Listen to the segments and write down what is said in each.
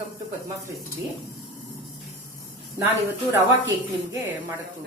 Welcome to Padma's recipe. ನಾನಿವತ್ತು ರವಾ cake ನಿಮಗೆ ಮಾಡೋದು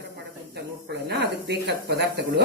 ಅಂತ ನೋಡ್ಕೊಳ್ಳೋಣ. ಅದಕ್ಕೆ ಬೇಕಾದ ಪದಾರ್ಥಗಳು: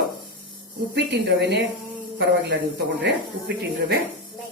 ಉಪ್ಪಿಟ್ಟಿನ ರವೆನೇ ಪರವಾಗಿಲ್ಲ, ನೀವು ತಗೊಂಡ್ರೆ ಉಪ್ಪಿಟ್ಟಿನ ರವೆ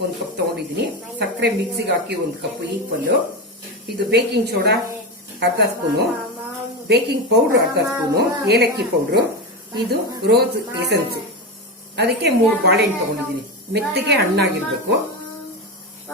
1 ಕಪ್ ತಗೊಂಡಿದ್ದೀನಿ. ಸಕ್ಕರೆ ಮಿಕ್ಸಿಗೆ ಹಾಕಿ 1 ಕಪ್ ಈಕ್ವಲ್. ಇದು ಬೇಕಿಂಗ್ ಸೋಡಾ ಅರ್ಧ ಸ್ಪೂನು, ಬೇಕಿಂಗ್ ಪೌಡರ್ ಅರ್ಧ ಸ್ಪೂನು, ಏಲಕ್ಕಿ ಪೌಡ್ರು, ಇದು ರೋಸ್ ಎಸೆನ್ಸ್. ಅದಕ್ಕೆ 3 ಬಾಳೆಹಣ್ಣು ತಗೊಂಡಿದ್ದೀನಿ. ಮೆತ್ತಗೆ ಹಣ್ಣಾಗಿರ್ಬೇಕು.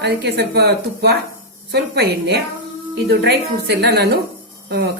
ಅದಕ್ಕೆ ಸ್ವಲ್ಪ ತುಪ್ಪ, ಸ್ವಲ್ಪ ಎಣ್ಣೆ, ಇದು ಡ್ರೈ ಫ್ರೂಟ್ಸ್ ಎಲ್ಲ ನಾನು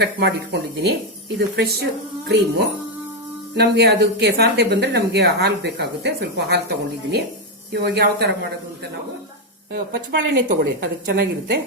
ಕಟ್ ಮಾಡಿ ಇಟ್ಕೊಂಡಿದ್ದೀನಿ. ಇದು ಫ್ರೆಶ್ ಕ್ರೀಮು. ನಮಗೆ ಅದಕ್ಕೆ ಸಾಧ್ಯ ಬಂದ್ರೆ ನಮಗೆ ಹಾಲು ಬೇಕಾಗುತ್ತೆ, ಸ್ವಲ್ಪ ಹಾಲು ತಗೊಂಡಿದ್ದೀನಿ. ಇವಾಗ ಯಾವ ತರ ಮಾಡೋದು ಅಂತ ನಾವು ಪಚ್ಚಬಾಳೆಣ್ಣೆ ತಗೊಳ್ಳಿ, ಅದಕ್ಕೆ ಚೆನ್ನಾಗಿರುತ್ತೆ.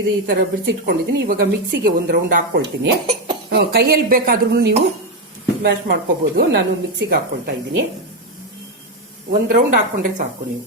ಇದು ಈ ತರ ಬಿಡಿಸಿಟ್ಕೊಂಡಿದ್ದೀನಿ. ಇವಾಗ ಮಿಕ್ಸಿಗೆ 1 ರೌಂಡ್ ಹಾಕೊಳ್ತೀನಿ. ಕೈಯಲ್ಲಿ ಬೇಕಾದ್ರೂ ನೀವು ಮ್ಯಾಶ್ ಮಾಡ್ಕೋಬಹುದು. ನಾನು ಮಿಕ್ಸಿಗೆ ಹಾಕೊಳ್ತಾ ಇದ್ದೀನಿ. 1 ರೌಂಡ್ ಹಾಕೊಂಡ್ರೆ ಸಾಕು ನೀವು.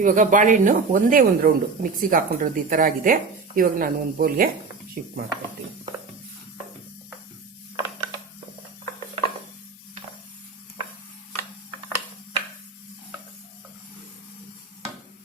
ಇವಾಗ ಬಾಳೆಹಣ್ಣು ಒಂದೇ 1 ರೌಂಡ್ ಮಿಕ್ಸಿಗೆ ಹಾಕೊಂಡಿರೋದು ಈ ತರ ಆಗಿದೆ. ಇವಾಗ ನಾನು ಒಂದು ಬೌಲ್ಗೆ ಶಿಫ್ಟ್ ಮಾಡ್ಕೊಳ್ತೀನಿ.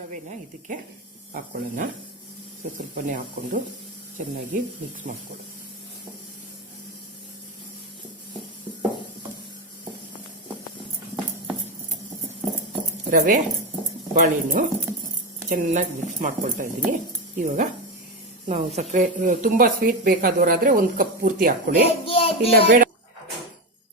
ರವೆನ ಇದಕ್ಕೆ ಹಾಕೊಳ್ಳೋಣ. ಸ್ವಲ್ಪನೇ ಹಾಕೊಂಡು ಚೆನ್ನಾಗಿ ಮಿಕ್ಸ್ ಮಾಡ್ಕೊಳ್ಳಿ. ರವೆ ಬಾಳೆಹಣ್ಣು ಚೆನ್ನಾಗಿ ಮಿಕ್ಸ್ ಮಾಡ್ಕೊಳ್ತಾ ಇದ್ದೀನಿ. ಇವಾಗ ನಾವು ಸಕ್ಕರೆ ತುಂಬಾ ಸ್ವೀಟ್ ಬೇಕಾದವರಾದ್ರೆ 1 ಕಪ್ ಪೂರ್ತಿ ಹಾಕೊಳ್ಳಿ. ಇಲ್ಲ ಬೇಡ,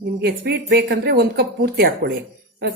ನಿಮ್ಗೆ ಸ್ವೀಟ್ ಬೇಕಂದ್ರೆ 1 ಕಪ್ ಪೂರ್ತಿ ಹಾಕೊಳ್ಳಿ.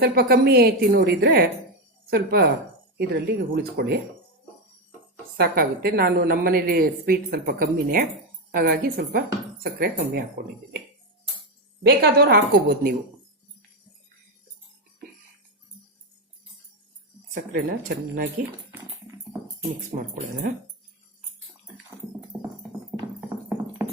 ಸ್ವಲ್ಪ ಕಮ್ಮಿ ತಿನ್ನೋರಿದ್ರೆ ಸ್ವಲ್ಪ ಇದರಲ್ಲಿ ಉಳಿಸ್ಕೊಳ್ಳಿ, ಸಾಕಾಗುತ್ತೆ. ನಾನು ನಮ್ಮನೇಲಿ ಸ್ವೀಟ್ ಸ್ವಲ್ಪ ಕಮ್ಮಿನೇ, ಹಾಗಾಗಿ ಸ್ವಲ್ಪ ಸಕ್ಕರೆ ಕಮ್ಮಿ ಹಾಕೊಂಡಿದ್ದೀನಿ. ಬೇಕಾದವ್ರು ಹಾಕೋಬಹುದು ನೀವು. ಸಕ್ಕರೆನ ಚೆನ್ನಾಗಿ ಮಿಕ್ಸ್ ಮಾಡ್ಕೊಳ್ಳೋಣ.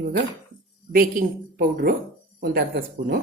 ಇವಾಗ ಬೇಕಿಂಗ್ ಪೌಡ್ರು 1 ಅರ್ಧ ಸ್ಪೂನು,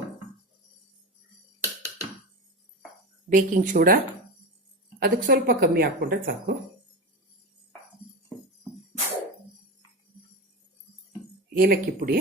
ಬೇಕಿಂಗ್ ಸೋಡಾ ಅದಕ್ಕೆ ಸ್ವಲ್ಪ ಕಮ್ಮಿ ಹಾಕ್ಕೊಂಡ್ರೆ ಸಾಕು, ಏಲಕ್ಕಿ ಪುಡಿ,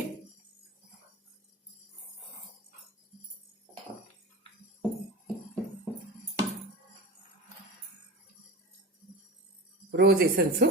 ರೋಸ್ ಎಸೆನ್ಸು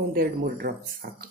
1-2-3 ಡ್ರಾಪ್ಸ್ ಹಾಕು.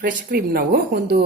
ಫ್ರೆಶ್ ಕ್ರೀಮ್ ನಾವು 100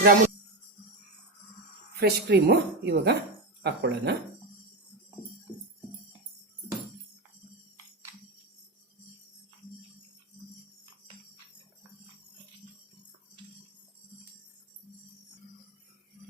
ಗ್ರಾಮ್ ಫ್ರೆಶ್ ಕ್ರೀಮು ಇವಾಗ ಹಾಕೊಳ್ಳೋಣ.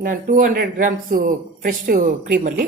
ನಾನು 200 ಗ್ರಾಮ್ಸ್ ಫ್ರೆಶ್ ಕ್ರೀಮಲ್ಲಿ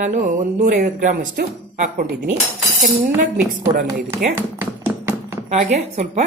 ನಾನು 150 ಗ್ರಾಮ್ ಅಷ್ಟು ಹಾಕ್ಕೊಂಡಿದ್ದೀನಿ. ಚೆನ್ನಾಗಿ ಮಿಕ್ಸ್ ಕೊಡೋಣ ಇದಕ್ಕೆ. ಹಾಗೆ ಸ್ವಲ್ಪ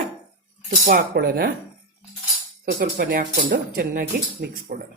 ತುಪ್ಪ ಹಾಕ್ಕೊಳ್ಳೋಣ. ಸ್ವಲ್ಪನೇ ಹಾಕ್ಕೊಂಡು ಚೆನ್ನಾಗಿ ಮಿಕ್ಸ್ ಕೊಡೋಣ.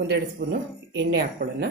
ಒಂದೆರಡು ಸ್ಪೂನು ಎಣ್ಣೆ ಹಾಕ್ಕೊಳ್ಳೋಣ.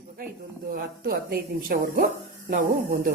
ಇವಾಗ ಇದೊಂದು 10-15 ನಿಮಿಷವರೆಗೂ ನಾವು ಒಂದು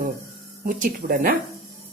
ಮುಚ್ಚಿಟ್ಬಿಡೋಣ.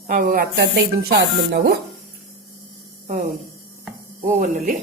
10-15 ನಿಮಿಷ ಆದ್ಮೇಲೆ ನಾವು ಓವನ್ನಲ್ಲಿ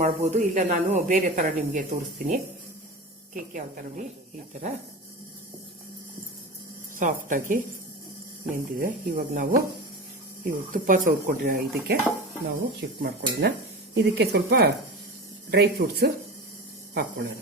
ಮಾಡ್ಬೋದು. ಇಲ್ಲ ನಾನು ಬೇರೆ ಥರ ನಿಮಗೆ ತೋರಿಸ್ತೀನಿ. ಕೇಕ್ ಯಾವ ಥರ ನೋಡಿ, ಈ ಥರ ಸಾಫ್ಟಾಗಿ ನೆಂದಿದೆ. ಇವಾಗ ನಾವು ತುಪ್ಪ ಸವರ್ಕೊಂಡ್ರೆ ಇದಕ್ಕೆ ನಾವು ಶಿಫ್ಟ್ ಮಾಡ್ಕೊಳ್ಳೋಣ. ಇದಕ್ಕೆ ಸ್ವಲ್ಪ ಡ್ರೈ ಫ್ರೂಟ್ಸು ಹಾಕ್ಕೊಳ್ಳೋಣ.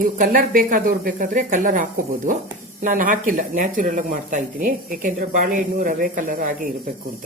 ನೀವು ಕಲರ್ ಬೇಕಾದ್ರೆ ಕಲರ್ ಹಾಕೋಬಹುದು. ನಾನು ಹಾಕಿಲ್ಲ, ನ್ಯಾಚುರಲ್ ಆಗಿ ಮಾಡ್ತಾ ಇದ್ದೀನಿ. ಯಾಕೆಂದ್ರೆ ಬಾಳೆಹಣ್ಣು ರವೆ ಕಲರ್ ಹಾಗೆ ಇರಬೇಕು ಅಂತ.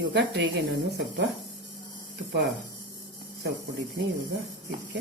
ಇವಾಗ ಟ್ರೇಗೆ ನಾನು ಸ್ವಲ್ಪ ತುಪ್ಪ ಸವರ್ಕೊಂಡಿದ್ದೀನಿ. ಇವಾಗ ಇದಕ್ಕೆ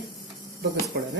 ಬಗ್ಗಿಸ್ಕೊಳ್ಳೋಣ.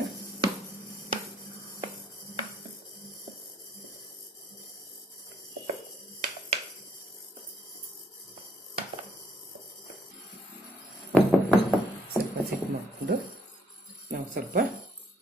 ಸ್ವಲ್ಪ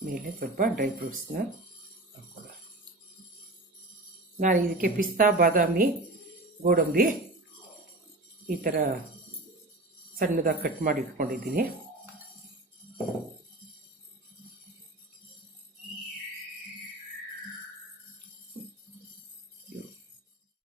ಮೇಲೆ ಸ್ವಲ್ಪ ಡ್ರೈ ಫ್ರೂಟ್ಸ್ನ ಹಾಕೊಳ್ಳೋಣ. ನಾನು ಇದಕ್ಕೆ ಪಿಸ್ತಾ, ಬಾದಾಮಿ, ಗೋಡಂಬಿ ಈ ಥರ ಸಣ್ಣದಾಗಿ ಕಟ್ ಮಾಡಿ ಇಟ್ಕೊಂಡಿದ್ದೀನಿ.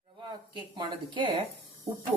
ರವಾ ಕೇಕ್ ಮಾಡೋದಕ್ಕೆ ಉಪ್ಪು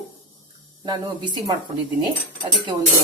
ನಾನು ಬಿಸಿ ಮಾಡ್ಕೊಂಡಿದ್ದೀನಿ. ಅದಕ್ಕೆ ಒಂದು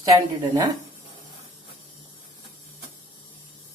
ಸ್ಟ್ಯಾಂಡ್ ಇಡೋಣ.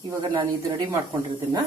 ಇವಾಗ ನಾನು ಇದು ರೆಡಿ ಮಾಡ್ಕೊಂಡಿರೋದನ್ನ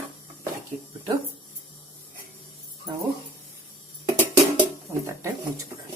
ಹಾಕಿಟ್ಬಿಟ್ಟು ನಾವು ಒಂದು ತಟ್ಟೆ ಮುಚ್ಚಿಬಿಡೋಣ.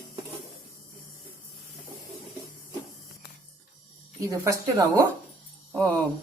ಇದು ಫಸ್ಟ್ ನಾವು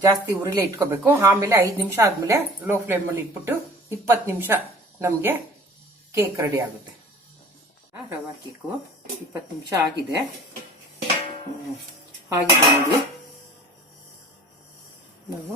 ಜಾಸ್ತಿ ಉರಿಲೇ ಇಟ್ಕೋಬೇಕು. ಆಮೇಲೆ 5 ನಿಮಿಷ ಆದ್ಮೇಲೆ ಲೋ ಫ್ಲೇಮಲ್ಲಿ ಇಟ್ಬಿಟ್ಟು 20 ನಿಮಿಷ ನಮಗೆ ಕೇಕ್ ರೆಡಿ ಆಗುತ್ತೆ. ರವಾ ಕೇಕು 20 ನಿಮಿಷ ಆಗಿದೆ. ನೋಡಿ ನಾವು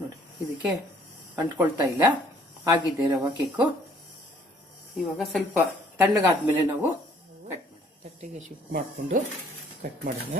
ನೋಡಿ ಇದಕ್ಕೆ ಅಂಟ್ಕೊಳ್ತಾ ಇಲ್ಲ, ಆಗಿದೆ ರವಾ ಕೇಕು. ಇವಾಗ ಸ್ವಲ್ಪ ತಣ್ಣಗಾದ್ಮೇಲೆ ನಾವು ಕಟ್ ಮಾಡೋಣ. ತಟ್ಟೆಗೆ ಶಿಫ್ಟ್ ಮಾಡಿಕೊಂಡು ಕಟ್ ಮಾಡೋಣ.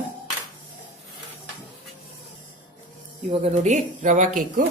ಇವಾಗ ನೋಡಿ ರವಾ ಕೇಕು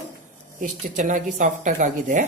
ಎಷ್ಟು ಚೆನ್ನಾಗಿ ಸಾಫ್ಟಾಗಿ ಆಗಿದೆ.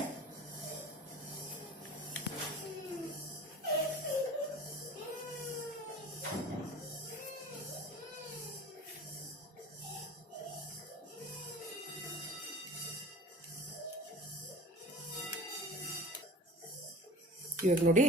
ಇವಾಗ ನೋಡಿ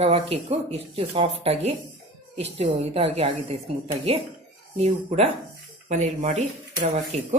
ರವಾ ಕೇಕು ಎಷ್ಟು ಸಾಫ್ಟಾಗಿ ಎಷ್ಟು ಇದಾಗಿ ಆಗಿದೆ, ಸ್ಮೂತಾಗಿ. ನೀವು ಕೂಡ ಮನೇಲಿ ಮಾಡಿ ರವಾ ಕೇಕು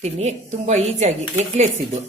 ತಿನ್ನಿ. ತುಂಬ ಈಸಿಯಾಗಿ ಎಗ್ಲೆಸ್ ಇದು.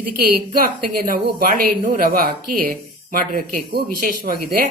ಇದಕ್ಕೆ ಎಗ್ ಹಾಕ್ದಂಗೆ ನಾವು ಬಾಳೆಹಣ್ಣು ರವಾ ಹಾಕಿ ಮಾಡಿರೋ ಕೇಕು ವಿಶೇಷವಾಗಿದೆ.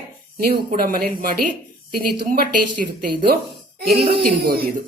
ನೀವು ಕೂಡ ಮನೇಲಿ ಮಾಡಿ ತಿನ್ನಿ, ತುಂಬ ಟೇಸ್ಟ್ ಇರುತ್ತೆ ಇದು. ಎಲ್ಲರೂ ತಿನ್ಬೋದು ಇದು.